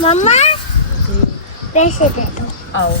मम्मा पैसे दे दो। आओ।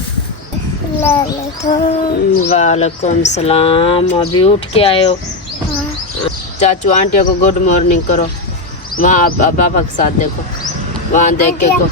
तो वालेकुम सलाम। अभी उठ के आए हो? हाँ। चाचू आंटियों को गुड मॉर्निंग करो। वहाँ पापा के साथ देखो, वहाँ देख के को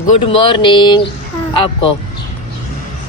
गुड मॉर्निंग। आपको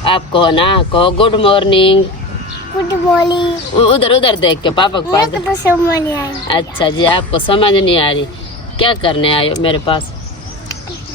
आपको ना कहो गुड मॉर्निंग। Good morning. उधर उधर देख के पापा के पास। तो समझ नहीं आई। अच्छा जी, आपको समझ नहीं आ रही। क्या करने आए हो मेरे पास?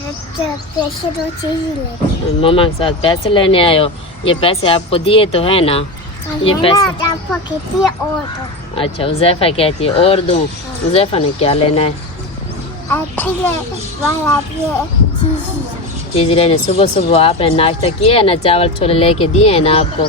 अच्छा, पैसे दो, चीज़ मामा के साथ पैसे लेने आए हो? ये पैसे आपको दिए तो है ना? ये पैसे आपको कहती है और दो। अच्छा, उज़ैफा कहती है और दूँ? उज़ैफा ने क्या लेना है? चीज़ लेने। सुबह सुबह आपने नाश्ता किया है ना? चावल छोले लेके दिए हैं ना आपको?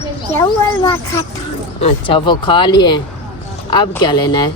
अच्छा, वो खा लिए हैं। अब क्या लेना है?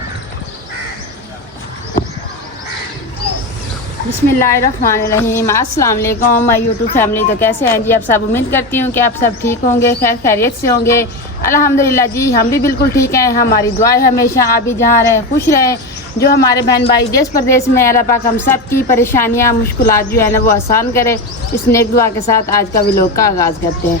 बिस्मिल्लाहिर्रहमानिर्रहीम। अस्सलाम वालेकुम माय यूट्यूब फैमिली। तो कैसे हैं जी आप सब? उम्मीद करती हूँ कि आप सब ठीक होंगे, खैर खैरियत से होंगे। अल्हम्दुलिल्लाह जी, हम भी बिल्कुल ठीक हैं। हमारी दुआ है हमेशा आप भी जहाँ रहें खुश रहें। जो हमारे बहन भाई देश प्रदेश में, अल्लाह पाक हम सब की परेशानियाँ मुश्किलात जो है ना वो आसान करे। इस नेक दुआ के साथ आज का व्लॉग का आगाज़ करते हैं।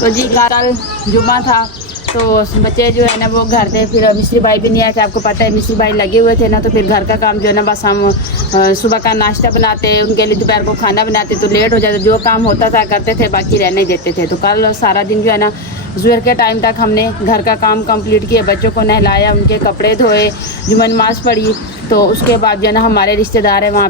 तो जी कल जुमा था, तो बच्चे जो है ना वो घर थे। फिर मिस्त्री भाई भी नहीं आए थे, आपको पता है मिस्त्री भाई लगे हुए थे ना। तो फिर घर का काम जो है ना बस हम सुबह का नाश्ता बनाते, उनके लिए दोपहर को खाना बनाते, तो लेट हो जाता। जो काम होता था करते थे, बाकी रहने देते थे। तो कल सारा दिन जो है ना ज़ुहर के टाइम तक हमने घर का काम कंप्लीट किया, बच्चों को नहलाया, उनके कपड़े धोए, जुम्मा नमाज़ पढ़ी। तो उसके बाद जो है ना हमारे रिश्तेदार है वहाँ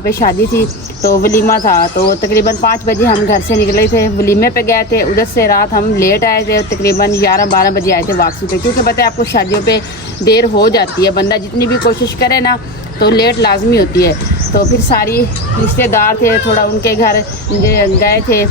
पे शादी थी, तो वलीमा था। तो तकरीबन 5 बजे हम घर से निकले थे, वलीमे पे गए थे। उधर से रात हम लेट आए थे, तकरीबन 11-12 बजे आए थे वापसी पे। क्योंकि पता है आपको शादियों पे देर हो जाती है, बंदा जितनी भी कोशिश करे ना तो लेट लाजमी होती है। तो फिर सारी रिश्तेदार थे, थोड़ा उनके घर गए थे।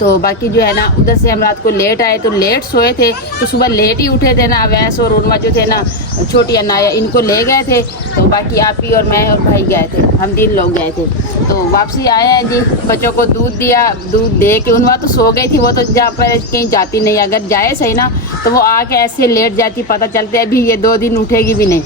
तो बाकी जो है ना उधर से हम रात को लेट आए, तो लेट सोए थे, तो सुबह लेट ही उठे थे ना। अवैस और उनमा जो थे ना, छोटी अनाया, इनको ले गए थे। तो बाकी आप ही और मैं और भाई गए थे, हम 3 लोग गए थे। तो वापसी आए हैं जी, बच्चों को दूध दिया, दूध दे के उनवा तो सो गई थी। वो तो जहाँ पर कहीं जाती नहीं, अगर जाए सही ना तो वो आके ऐसे लेट जाती, पता चलते अभी ये 2 दिन उठेगी भी नहीं।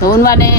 तो उनवा ने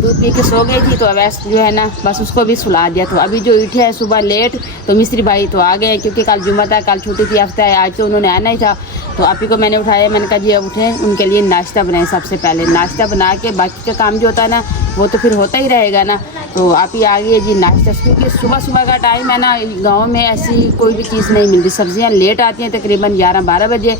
दूध पी के सो गई थी, तो अवैस जो है ना बस उसको भी सुला दिया। तो अभी जो उठे हैं सुबह लेट, तो मिस्त्री भाई तो आ गए, क्योंकि कल जुम्मा था, कल छुट्टी थी, हफ्ता है, आज तो उन्होंने आना ही था। तो आप ही को मैंने उठाया, मैंने कहा जी उठें, उनके लिए नाश्ता बनाएं। सबसे पहले नाश्ता बना के बाकी का काम जो होता है ना वो तो फिर होता ही रहेगा ना। तो आप ही आ गए जी नाश्ता, क्योंकि सुबह सुबह का टाइम है ना, गाँव में ऐसी कोई भी चीज़ नहीं मिलती। सब्जियाँ लेट आती हैं, तकरीबन 11-12 बजे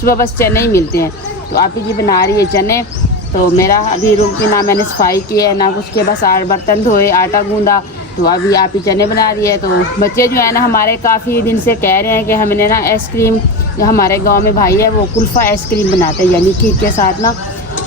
सुबह बस चने ही मिलते हैं। तो आप ही जी बना रही है चने। तो मेरा अभी रूम की ना मैंने सफाई की है ना कुछ के, बस बर्तन धोए, आटा गूंदा। तो अभी आप ही चने बना रही है। तो बच्चे जो है ना हमारे काफ़ी दिन से कह रहे हैं कि हमने ना आइसक्रीम, जो हमारे गांव में भाई है वो कुल्फ़ा आइसक्रीम बनाते हैं, यानी खीर के साथ ना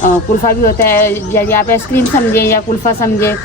कुल्फ़ा भी होता है, यदि आप आइसक्रीम समझें या कुल्फ़ा समझें।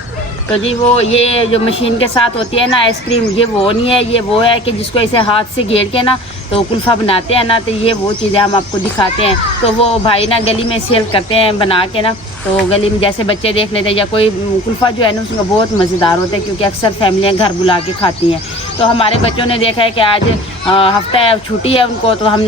तो जी वो ये जो मशीन के साथ होती है ना आइसक्रीम, ये वो नहीं है, ये वो है कि जिसको ऐसे हाथ से घेर के ना तो कुल्फ़ा बनाते हैं ना। तो ये वो चीज़ें हम आपको दिखाते हैं। तो वो भाई ना गली में सेल करते हैं बना के ना, तो गली में जैसे बच्चे देख लेते हैं, या कोई कुल्फ़ा जो है ना उसमें बहुत मज़ेदार होता है, क्योंकि अक्सर फैमिलियाँ घर बुला के खाती हैं। तो हमारे बच्चों ने देखा है कि आज हफ्ता है, छुट्टी है उनको, तो हम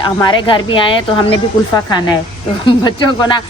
हमारे घर भी आए हैं, तो हमने भी कुल्फ़ा खाना है। तो बच्चों को ना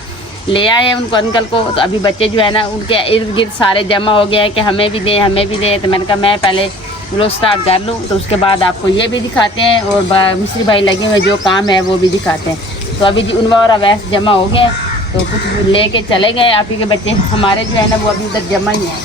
ले आए उनको, अंकल को। तो अभी बच्चे जो है ना उनके इर्द गिर्द सारे जमा हो गए हैं कि हमें भी दें, हमें भी दें। तो मैंने कहा मैं पहले व्लॉग स्टार्ट कर लूँ, तो उसके बाद आपको ये भी दिखाते हैं, और मिस्त्री भाई लगे हुए जो काम है वो भी दिखाते हैं। तो अभी जी उनवा और अवैस जमा हो गए, तो कुछ ले के चले गए आप ही के बच्चे। हमारे जो है ना वो अभी उधर जमा ही है।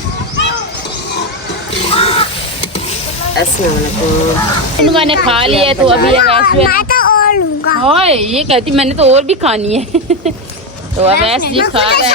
उनवा ने खा लिया, तो अभी अवैस जो है ये कहती मैंने तो और भी खानी है। तो अवैस जी खा रहे हैं।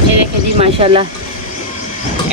ये देखें जी माशाल्लाह,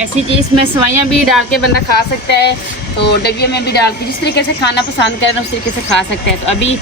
ऐसी चीज़ में सवाइयाँ भी डाल के बंदा खा सकता है, तो डगियों में भी डाल के जिस तरीके से खाना पसंद करें उस तरीके से खा सकते हैं। तो अभी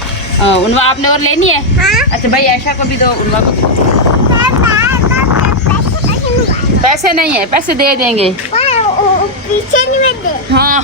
उनवा आपने और लेनी है? अच्छा भाई ऐशा को भी दो, उनवा को दो। पैसे नहीं है, पैसे दे देंगे। पीछे नहीं दे। हाँ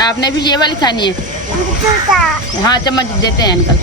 आपने भी ये वाली खानी है? हाँ चम्मच देते हैं अंकल।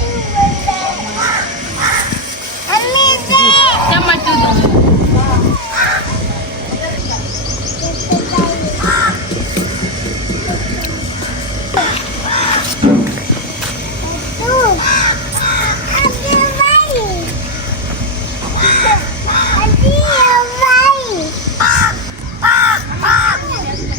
चम्मच दो।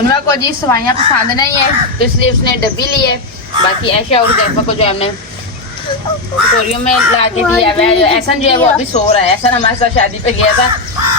उनका को जी सवाइयाँ पसंद नहीं है तो इसलिए उसने डब्बी ली है। बाकी ऐशा और जैफा को जो है हमने कटोरियों में ला के दिया हुआ है। ऐसन जो है वो अभी सो रहा है। ऐसा हमारे साथ शादी पे गया था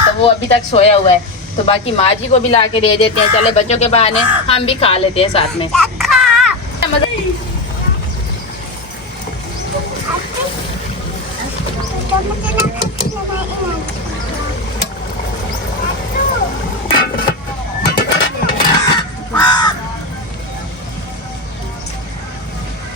तो वो अभी तक सोया हुआ है। तो बाकी माँ जी को भी ला के दे देते हैं। चले बच्चों के बहाने हम भी खा लेते हैं साथ में।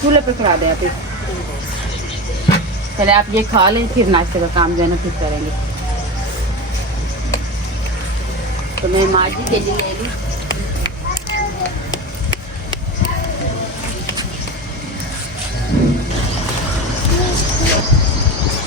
चूल्हे पे खड़ा दे आप। चले आप ये खा लें फिर नाश्ते का काम जो है ना फिर करेंगे। तो मैं माँ जी के लिए ले ली।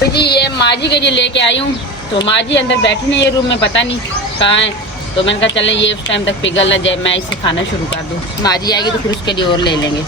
तो जी ये माँ जी के लिए लेके आई हूँ। तो माँ जी अंदर बैठी नहीं है रूम में, पता नहीं कहाँ है। तो मैंने कहा चले ये उस टाइम तक पिघल ना जाए, मैं इसे खाना शुरू कर दूँ। माँ जी आएगी तो फिर उसके लिए और ले लेंगे।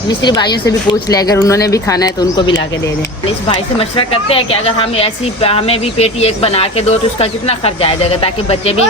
मिस्त्री भाइयों से भी पूछ ले, अगर उन्होंने भी खाना है तो उनको भी ला के दे दें। इस भाई से मशवरा करते हैं कि अगर हम ऐसी हमें भी पेटी एक बना के दो तो उसका कितना खर्च आ जाएगा, ताकि बच्चे भी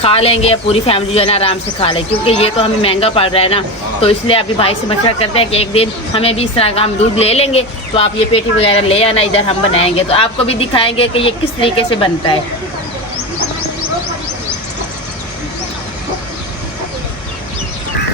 खा लेंगे, पूरी फैमिली जो है ना आराम से खा ले। क्योंकि ये तो हमें महंगा पड़ रहा है ना, तो इसलिए अभी भाई से मशवरा करते हैं कि एक दिन हमें भी इस तरह का हम दूध ले लेंगे तो आप ये पेटी वगैरह ले आना, इधर हम बनाएंगे तो आपको भी दिखाएंगे कि ये किस तरीके से बनता है।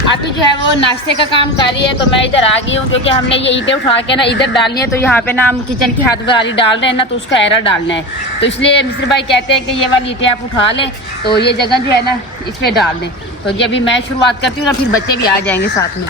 अभी जो है वो नाश्ते का काम कर रही है तो मैं इधर आ गई हूँ, क्योंकि हमने ये ईंटें उठा के ना इधर डालनी है। तो यहाँ पे ना हम किचन की हाथ बारी डाल रहे हैं ना, तो उसका एरा डालना है। तो इसलिए मिस्र भाई कहते हैं कि ये वाली ईंटें आप उठा लें तो ये जगह जो है ना इस पर डाल दें। तो जब भी मैं शुरुआत करती हूँ ना फिर बच्चे भी आ जाएंगे साथ में।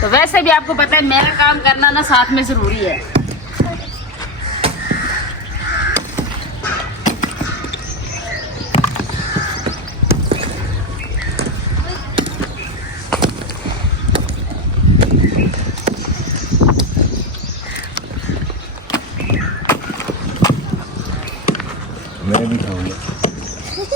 तो वैसे भी आपको पता है मेरा काम करना ना साथ में ज़रूरी है।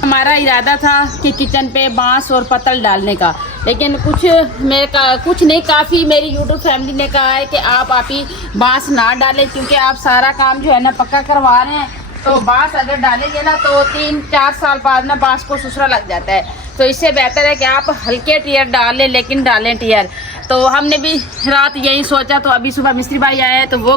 हमारा इरादा था कि किचन पे बांस और पत्तल डालने का, लेकिन कुछ नहीं, काफ़ी मेरी यूट्यूब फैमिली ने कहा है कि आप ही बांस ना डालें, क्योंकि आप सारा काम जो है ना पक्का करवा रहे हैं। तो बांस अगर डालेंगे ना तो 3-4 साल बाद ना बांस को सुसरा लग जाता है। तो इससे बेहतर है कि आप हल्के टियर डाल लें, लेकिन डालें टियर। तो हमने भी रात यही सोचा, तो अभी सुबह मिस्त्री भाई आए हैं तो वो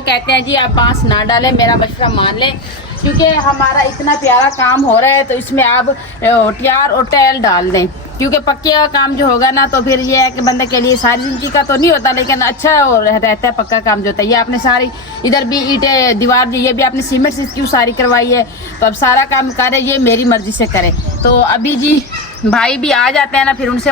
कहते हैं जी आप बांस ना डालें, मेरा मशवरा मान लें, क्योंकि हमारा इतना प्यारा काम हो रहा है तो इसमें आप टियार और टाइल डाल दें। क्योंकि पक्के का काम जो होगा ना तो फिर ये है कि बंदे के लिए सारी जिंदगी का तो नहीं होता, लेकिन अच्छा रहता है पक्का काम जो होता है। ये आपने सारी इधर भी ईंटें दीवार ये भी आपने सीमेंट से क्यों सारी करवाई है, तो अब सारा काम करें ये मेरी मर्जी से करें। तो अभी जी भाई भी आ जाते हैं ना फिर उनसे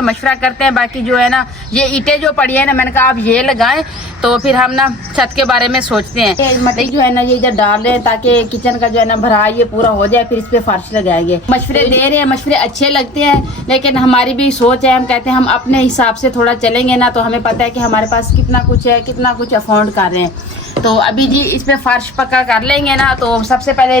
मशवरा करते हैं। बाकी जो है ना ये ईंटें जो पड़ी है ना मैंने कहा आप ये लगाएं, तो फिर हम ना छत के बारे में सोचते हैं। ये मटई जो है ना ये इधर डाल रहे हैं ताकि किचन का जो है ना भरा ये पूरा हो जाए, फिर इस पे फर्श लगाएंगे। मशवरे दे रहे हैं, मशवरे अच्छे लगते हैं, लेकिन हमारी भी सोच है, हम कहते हैं हम अपने हिसाब से थोड़ा चलेंगे ना तो हमें पता है कि हमारे पास कितना कुछ है, कितना कुछ अफोर्ड कर रहे हैं। तो अभी जी इस पे फर्श पक्का कर लेंगे ना, तो सबसे पहले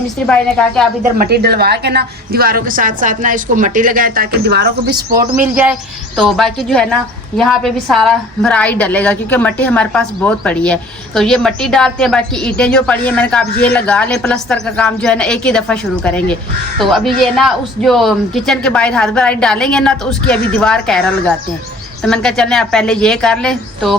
मिस्त्री भाई ने कहा कि आप इधर मट्टी डलवा के ना दीवारों के साथ साथ ना इसको मट्टी लगाए ताकि दीवारों को भी सपोर्ट मिल जाए। तो बाकी जो है ना यहाँ पे भी सारा भराई डलेगा, क्योंकि मट्टी हमारे पास बहुत पड़ी है। तो ये मट्टी डालते हैं, बाकी ईंटें जो पड़ी है मैंने कहा आप ये लगा ले, प्लस्तर का काम जो है ना एक ही दफ़ा शुरू करेंगे। तो अभी ये ना उस जो किचन के बाहर हाथ भराई डालेंगे ना तो उसकी अभी दीवार का एरा लगाते हैं। तो मैंने कहा चलें आप पहले ये कर ले। तो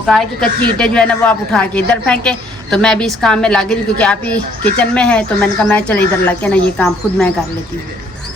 कहा कि कच्ची ईंटें जो है ना वो आप उठा के इधर फेंकें। तो मैं भी इस काम में लगी थी क्योंकि आप ही किचन में है, तो मैंने कहा मैं चले इधर ला के ना ये काम खुद मैं कर लेती हूँ।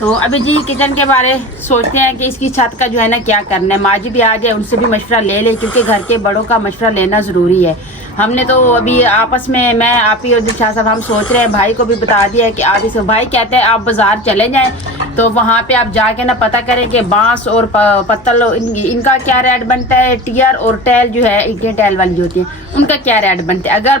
तो अभी जी किचन के बारे सोचते हैं कि इसकी छत का जो है ना क्या करना है। माँ जी भी आ जाए, उनसे भी मशवरा ले ले, क्योंकि घर के बड़ों का मशवरा लेना ज़रूरी है। हमने तो अभी आपस में मैं आप ही और दिलशाद साहब हम सोच रहे हैं, भाई को भी बता दिया है कि आप इस भाई कहते हैं आप बाज़ार चले जाएं तो वहाँ पे आप जाके ना पता करें कि बांस और पत्तल इनका क्या रेट बनता है, टियर और टैल जो है ईंटें टैल वाली जो होती हैं उनका क्या रेट बनता है। अगर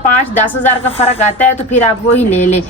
5-10 हज़ार का फ़र्क आता है तो फिर आप वही ले लें,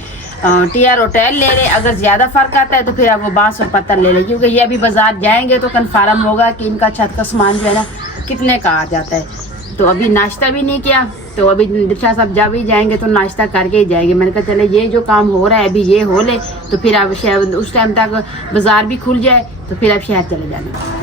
टियर और टैल ले लें। अगर ज़्यादा फ़र्क आता है तो फिर आप वो बांस और पत्थर ले लें, क्योंकि ये अभी बाज़ार जाएंगे तो कन्फर्म होगा कि इनका छत का सामान जो है ना कितने का आ जाता है। तो अभी नाश्ता भी नहीं किया, तो अभी दिलशाद साहब जब ही जाएंगे तो नाश्ता करके ही जाएंगे। मैंने कहा चले ये जो काम हो रहा है अभी ये हो ले, तो फिर आप शायद उस टाइम तक बाज़ार भी खुल जाए तो फिर आप शहर चले जाना।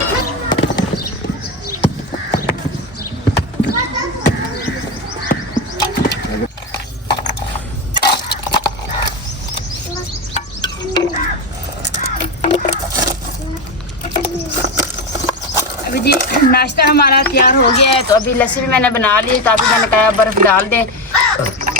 अभी जी नाश्ता हमारा तैयार हो गया है, तो अभी लस्सी भी मैंने बना ली, तो अभी मैंने कहा बर्फ़ डाल दें,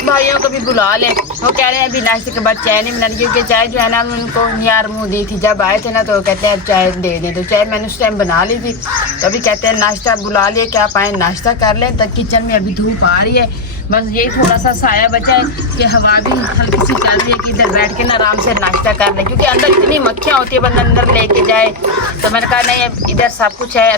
भाइयों को भी बुला लें। वो कह रहे हैं अभी नाश्ते के बाद चाय नहीं बनानी, क्योंकि चाय जो है ना उनको नियार मुँह दी थी जब आए थे ना, तो कहते हैं चाय दे दें। तो चाय मैंने उस टाइम बना ली थी, तो अभी कहते हैं नाश्ता बुला लिए क्या पाएँ नाश्ता कर लें। तो किचन में अभी धूप आ रही है, बस यही थोड़ा सा साया बचा है कि हवा भी हल्की सी चल रही है कि इधर बैठ के ना आराम से नाश्ता कर लें, क्योंकि अंदर इतनी मक्खियाँ होती है बंदा अंदर लेके जाए। तो मैंने कहा नहीं इधर सब कुछ है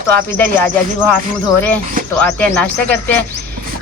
तो आप इधर ही आ जाइए। वो हाथ मुँह धो रहे हैं तो आते हैं नाश्ता करते हैं,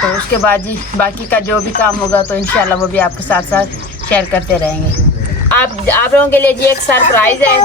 तो उसके बाद जी बाकी का जो भी काम होगा तो इंशाल्लाह वो भी आपके साथ साथ शेयर करते रहेंगे। आप लोगों के लिए जी एक सरप्राइज़ है।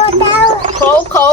खो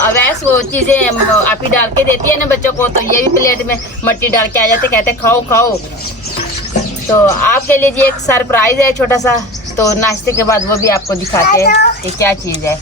अवैस वो चीज़ें आप ही डाल के देती है ना बच्चों को, तो ये भी प्लेट में मिट्टी डाल के आ जाते, कहते खाओ। तो आपके लिए जी एक सरप्राइज़ है छोटा सा, तो नाश्ते के बाद वो भी आपको दिखाते हैं कि क्या चीज़ है।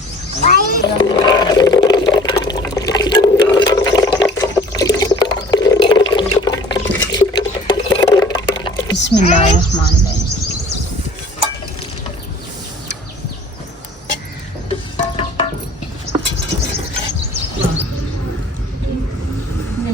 बिस्मिल्लाहिर्रहमानिर्रहीम।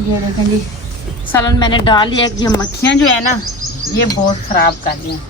ये देखें जी सालन मैंने डाल लिया। ये मक्खियाँ जो है ना ये बहुत ख़राब कर रही हैं,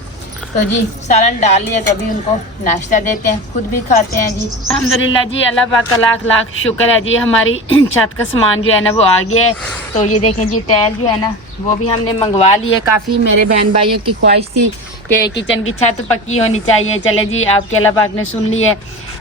तो जी सालन डाल लिया, तो अभी उनको नाश्ता देते हैं, खुद भी खाते हैं जी। अल्हम्दुलिल्लाह जी, अल्लाह पाक का लाख लाख शुक्र है जी, हमारी छत का सामान जो है ना वो आ गया है। तो ये देखें जी टैल जो है ना वो भी हमने मंगवा ली है। काफ़ी मेरे बहन भाइयों की ख्वाहिश थी कि किचन की छत पक्की होनी चाहिए। चले जी आपके अल्लाह पाक ने सुन ली है,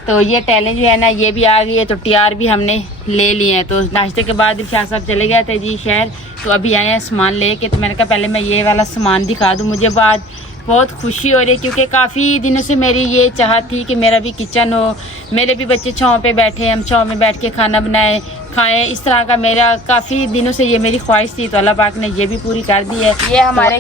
तो ये टैलें जो है ना ये भी आ गई है, तो टियार भी हमने ले लिए हैं। तो नाश्ते के बाद शाह साहब चले गए थे जी शहर, तो अभी आए हैं सामान लेके। तो मैंने कहा पहले मैं ये वाला सामान दिखा दूँ। मुझे बाद बहुत खुशी हो रही है, क्योंकि काफ़ी दिनों से मेरी ये चाहत थी कि मेरा भी किचन हो, मेरे भी बच्चे छाँव पे बैठे, हम छाँव में बैठ के खाना बनाएं खाएं, इस तरह का मेरा काफ़ी दिनों से ये मेरी ख्वाहिश थी। तो अल्लाह पाक ने ये भी पूरी कर दी है। ये हमारे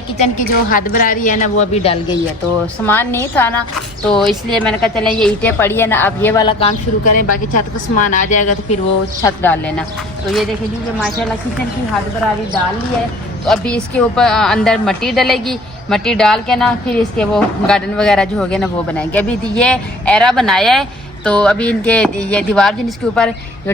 किचन की जो हद बरारी है ना वो अभी डल गई है, तो सामान नहीं था ना, तो इसलिए मैंने कहा चले ये ईंटें पड़ी है ना, अब ये वाला काम शुरू करें, बाकी छत का सामान आ जाएगा तो फिर वो छत डाल लेना। तो ये देख लीजिए माशाल्लाह किचन की हद बरारी डाल ली है। तो अभी इसके ऊपर अंदर मिट्टी डलेगी, मिट्टी डाल के ना फिर इसके वो गार्डन वगैरह जो हो गए ना वो बनाएंगे। अभी ये एरा बनाया है, तो अभी इनके ये दीवार जो इसके ऊपर जो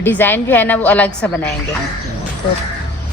डिज़ाइन जो है ना वो अलग सा बनाएंगे।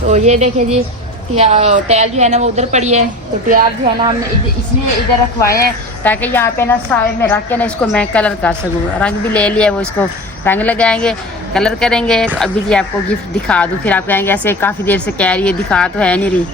तो ये देखिए जी टैल जो है ना वो उधर पड़ी है, तो प्यार जो है ना हमने इसलिए इधर रखवाए हैं ताकि यहाँ पे ना साए में रख के ना इसको मैं कलर कर सकूँ। रंग भी ले लिया, वो इसको रंग लगाएंगे, कलर करेंगे। तो अभी जी आपको गिफ्ट दिखा दूँ, फिर आप कहेंगे ऐसे काफ़ी देर से कह रही है दिखा तो है नहीं रही।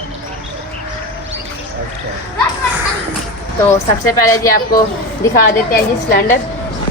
तो सबसे पहले जी आपको दिखा देते हैं जी सिलेंडर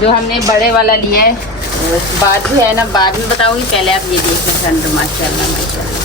जो हमने बड़े वाला लिया है। बाद जो है ना बाद में बताऊंगी, पहले आप ये देखिए सिलेंडर माशाल्लाह माशाल्लाह।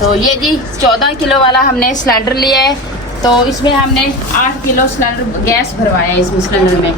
तो ये जी 14 किलो वाला हमने सिलेंडर लिया है, तो इसमें हमने 8 किलो सिलेंडर गैस भरवाया है इसमें सिलेंडर में।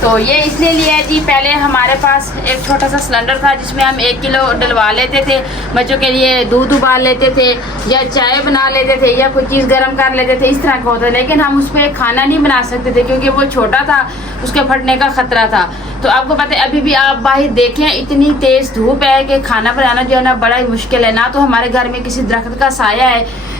तो ये इसलिए लिया है जी, पहले हमारे पास एक छोटा सा सिलेंडर था जिसमें हम 1 किलो डलवा लेते थे, बच्चों के लिए दूध उबाल लेते थे या चाय बना लेते थे या कोई चीज़ गर्म कर लेते थे, इस तरह का होता। लेकिन हम उस पर खाना नहीं बना सकते थे क्योंकि वो छोटा था, उसके फटने का ख़तरा था। तो आपको पता है अभी भी आप बाहर देखें इतनी तेज़ धूप है कि खाना बनाना जो है ना बड़ा ही मुश्किल है। ना तो हमारे घर में किसी दरख्त का साया है,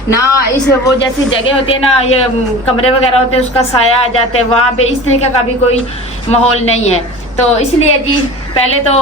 ना इस वो जैसी जगह होती है ना ये कमरे वगैरह होते हैं उसका साया आ जाता है, वहाँ पे इस तरीके का भी कोई माहौल नहीं है। तो इसलिए जी पहले तो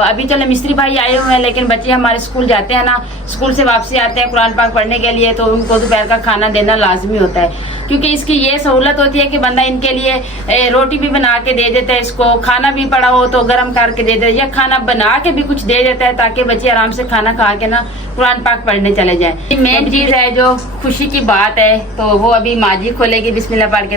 अभी चलो मिस्त्री भाई आए हुए हैं, लेकिन बच्चे हमारे स्कूल जाते हैं ना, स्कूल से वापसी आते हैं कुरान पाक पढ़ने के लिए, तो उनको दोपहर का खाना देना लाजमी होता है। क्योंकि इसकी ये सहूलत होती है कि बंदा इनके लिए रोटी भी बना के दे देता है, इसको खाना भी पड़ा हो तो गर्म करके दे देता है, या खाना बना के भी कुछ दे देता है ताकि बच्चे आराम से खाना खा के ना कुरान पाक पढ़ने चले जाए। मेन चीज़ है जो खुशी की बात है, तो वो अभी माजी खोलेगी बिस्मिल्लाह पढ़ के,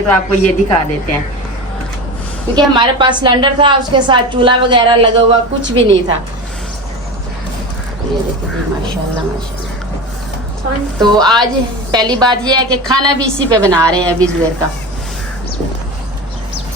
तो आपको ये दिखा देते हैं। क्योंकि हमारे पास सिलेंडर था, उसके साथ चूल्हा वगैरह लगा हुआ कुछ भी नहीं था। ये देखिए माशाल्लाह माशाल्लाह। तो आज पहली बात ये है कि खाना भी इसी पे बना रहे हैं अभी जुबैर का।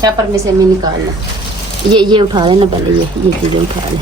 छापर में से मैं निकाल लें, ये उठा लेना पहले, ये चीज़ें उठा लें।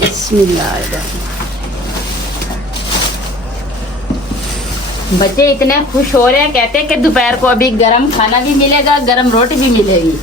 बिस्मिल्लाह। बच्चे इतने खुश हो रहे हैं, कहते हैं कि दोपहर को अभी गरम खाना भी मिलेगा, गरम रोटी भी मिलेगी।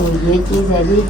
और ये चीज है जी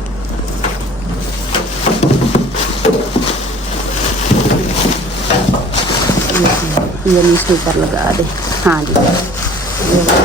ये इसके ऊपर लगा दे। हाँ जी,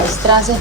इस तरह से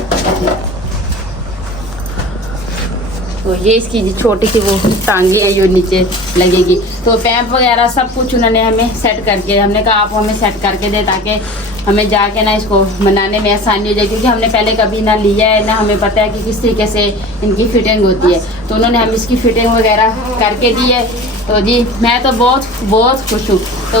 तो ये इसकी छोटी सी वो टांगी है जो नीचे लगेगी। तो पैंप वगैरह सब कुछ उन्होंने हमें सेट करके, हमने कहा आप हमें सेट करके दे ताकि हमें जाके ना इसको बनाने में आसानी हो जाए, क्योंकि हमने पहले कभी ना लिया है ना हमें पता है कि किस तरीके से इनकी फिटिंग होती है। तो उन्होंने हम इसकी फिटिंग वगैरह करके दी है। तो जी मैं तो बहुत खुश हूँ। तो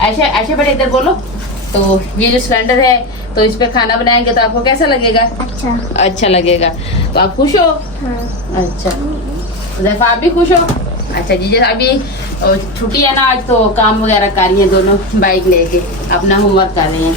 ऐसे बड़े इधर बोलो। तो ये जो सिलेंडर है तो इस पे खाना बनाएंगे तो आपको कैसा लगेगा? अच्छा लगेगा। तो आप खुश हो? हाँ। अच्छा, तो आप भी खुश हो? अच्छा जी, जैसे अभी छुट्टी है ना आज, तो काम वगैरह कर रही हैं दोनों, बाइक लेके अपना होमवर्क कर रही हैं।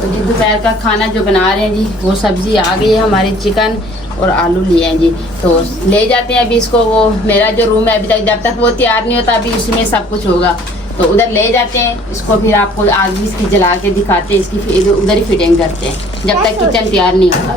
तो जी दोपहर का खाना जो बना रहे हैं जी, वो सब्जी आ गई है हमारी, चिकन और आलू लिए हैं जी। तो ले जाते हैं अभी इसको, वो मेरा जो रूम है अभी तक जब तक वो तैयार नहीं होता अभी उसमें सब कुछ होगा, तो उधर ले जाते हैं इसको, फिर आपको आग भी इसकी जला के दिखाते हैं, इसकी उधर ही फिटिंग करते हैं जब तक किचन तैयार नहीं होता।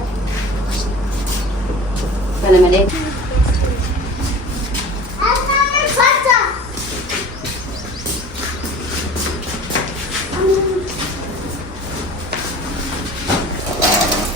पहले मैंने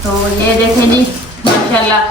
तो ये देखें जी माशाल्लाह।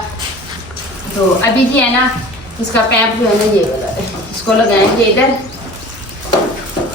तो अभी जी है ना इसका पैप जो है ना ये वाला है, इसको लगाएंगे इधर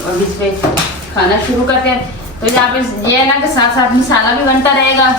और इस पे खाना शुरू करते हैं। तो यहाँ पे ये है ना कि साथ साथ मसाला भी बनता रहेगा,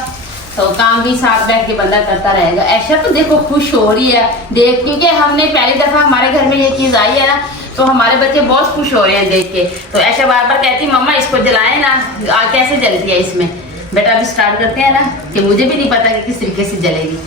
तो काम भी साथ बैठ के बंदा करता रहेगा। ऐसा तो देखो खुश हो रही है देख, क्योंकि हमने पहली दफ़ा हमारे घर में ये चीज़ आई है ना, तो हमारे बच्चे बहुत खुश हो रहे हैं देख के। तो ऐसा बार बार कहती मम्मा इसको जलाएं ना, आग कैसे जलती है इसमें। बेटा अभी स्टार्ट करते हैं ना, कि मुझे भी नहीं पता कि किस तरीके से जलेगी।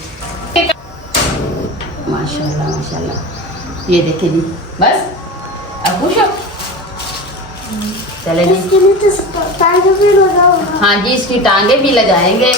माशाल्लाह माशाल्लाह, ये देखे जी बस अब खुश हो। चले जी, टांगे भी लगाओ। हाँ जी इसकी टांगे भी लगाएंगे,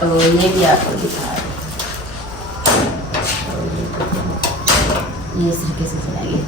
तो ये भी आपको दिखा रहे ये इस तरीके से चलाएंगे।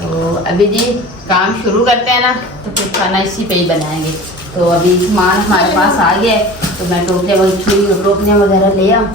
तो अभी जी काम शुरू करते हैं ना, तो फिर खाना इसी पे ही बनाएंगे। तो अभी सामान हमारे पास आ गया है, तो मैं टोकने वगैरह ले आऊँ।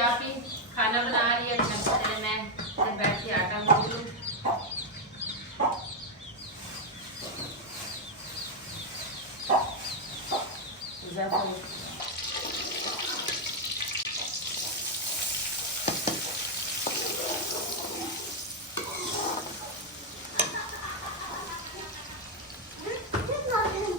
आप ही खाना बना रही है, मैं बैठ के आटा गूंथ लूं।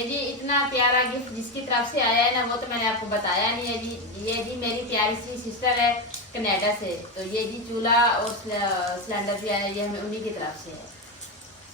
जी इतना प्यारा गिफ्ट जिसकी तरफ से आया है ना, वो तो मैंने आपको बताया नहीं है जी। ये जी मेरी प्यारी सी सिस्टर है कनाडा से, तो ये जी चूल्हा और सिलेंडर भी आया, ये हमें उन्हीं की तरफ से है।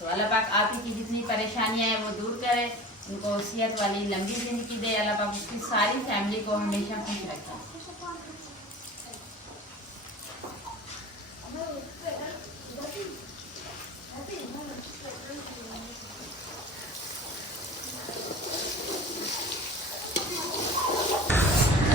तो अल्लाह पाक आप ही की जितनी परेशानियां हैं वो दूर करे, उनको सेहत वाली लंबी जिंदगी दे, अल्लाह पाक उसकी सारी फैमिली को हमेशा खुश रखे।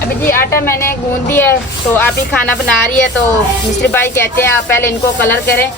अभी जी आटा मैंने गूंद दिया है, तो आप ही खाना बना रही है। तो मिस्त्री भाई कहते हैं आप पहले इनको कलर करें,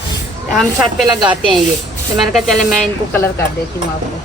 हम छत पे लगाते हैं ये। तो मैंने कहा चले मैं इनको कलर कर देती हूँ आपको।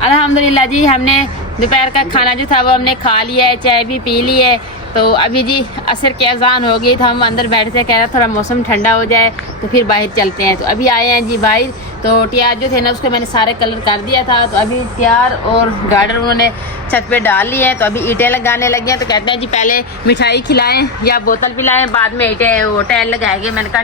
अल्हम्दुलिल्लाह जी, हमने दोपहर का खाना जो था वो हमने खा लिया है, चाय भी पी ली है। तो अभी जी असर की अजान हो गई, तो हम अंदर बैठते कह रहा थोड़ा मौसम ठंडा हो जाए तो फिर बाहर चलते हैं। तो अभी आए हैं जी बाहर। तो टियार जो थे ना उसको मैंने सारे कलर कर दिया था, तो अभी टियार और गार्डर उन्होंने छत पे डाल लिए हैं। तो अभी ईंटें लगाने लगे हैं। तो कहते हैं जी पहले मिठाई खिलाएं या बोतल पिलाएं, बाद में ईंटें वो टाइल लगाएंगे। मैंने कहा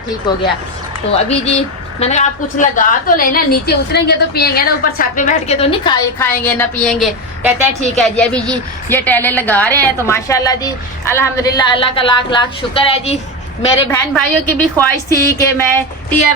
ठीक हो गया। तो अभी जी मैंने कहा आप कुछ लगा तो लेना, नीचे उतरेंगे तो पियेंगे ना, ऊपर छत पे बैठ के तो नहीं खाएंगे ना पियेंगे। कहते हैं ठीक है जी। अभी जी ये टाइलें लगा रहे हैं। तो माशाल्लाह जी अल्हम्दुलिल्लाह, अल्लाह का लाख लाख शुक्र है जी। मेरे बहन भाइयों की भी ख्वाहिश थी कि मैं टियर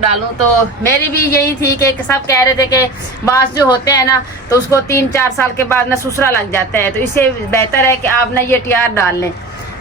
डालूं। तो मेरी भी यही थी कि सब कह रहे थे कि बांस जो होते हैं ना तो उसको 3-4 साल के बाद ना सुसरा लग जाता है, तो इससे बेहतर है कि आप ना ये टियर डाल लें।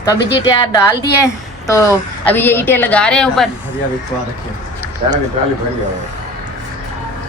तो अभी जी टियर डाल दिए। तो अभी ये ईंटें लगा रहे हैं ऊपर।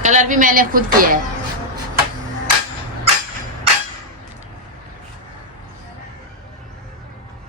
कलर भी मैंने खुद किया है।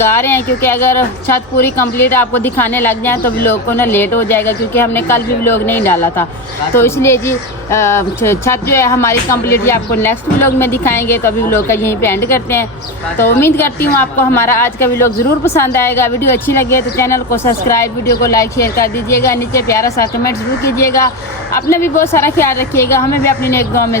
गा रहे हैं क्योंकि अगर छत पूरी कंप्लीट आपको दिखाने लग जाए तो व्लॉग को ना लेट हो जाएगा, क्योंकि हमने कल भी व्लॉग नहीं डाला था। तो इसलिए जी छत जो है हमारी कंप्लीट ये आपको नेक्स्ट व्लॉग में दिखाएंगे। तो अभी व्लॉग का यहीं पे एंड करते हैं। तो उम्मीद करती हूँ आपको हमारा आज का व्लॉग ज़रूर पसंद आएगा। वीडियो अच्छी लगे तो चैनल को सब्सक्राइब, वीडियो को लाइक शेयर कर दीजिएगा। नीचे प्यारा सा कमेंट ज़रूर कीजिएगा। अपना भी बहुत सारा ख्याल रखिएगा, हमें भी अपने नेक गाँव में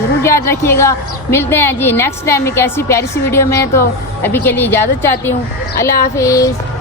ज़रूर याद रखिएगा। मिलते हैं जी नेक्स्ट टाइम एक ऐसी प्यारी सी वीडियो में। तो अभी के लिए इजाज़त चाहती हूँ। अल्लाह हाफिज़।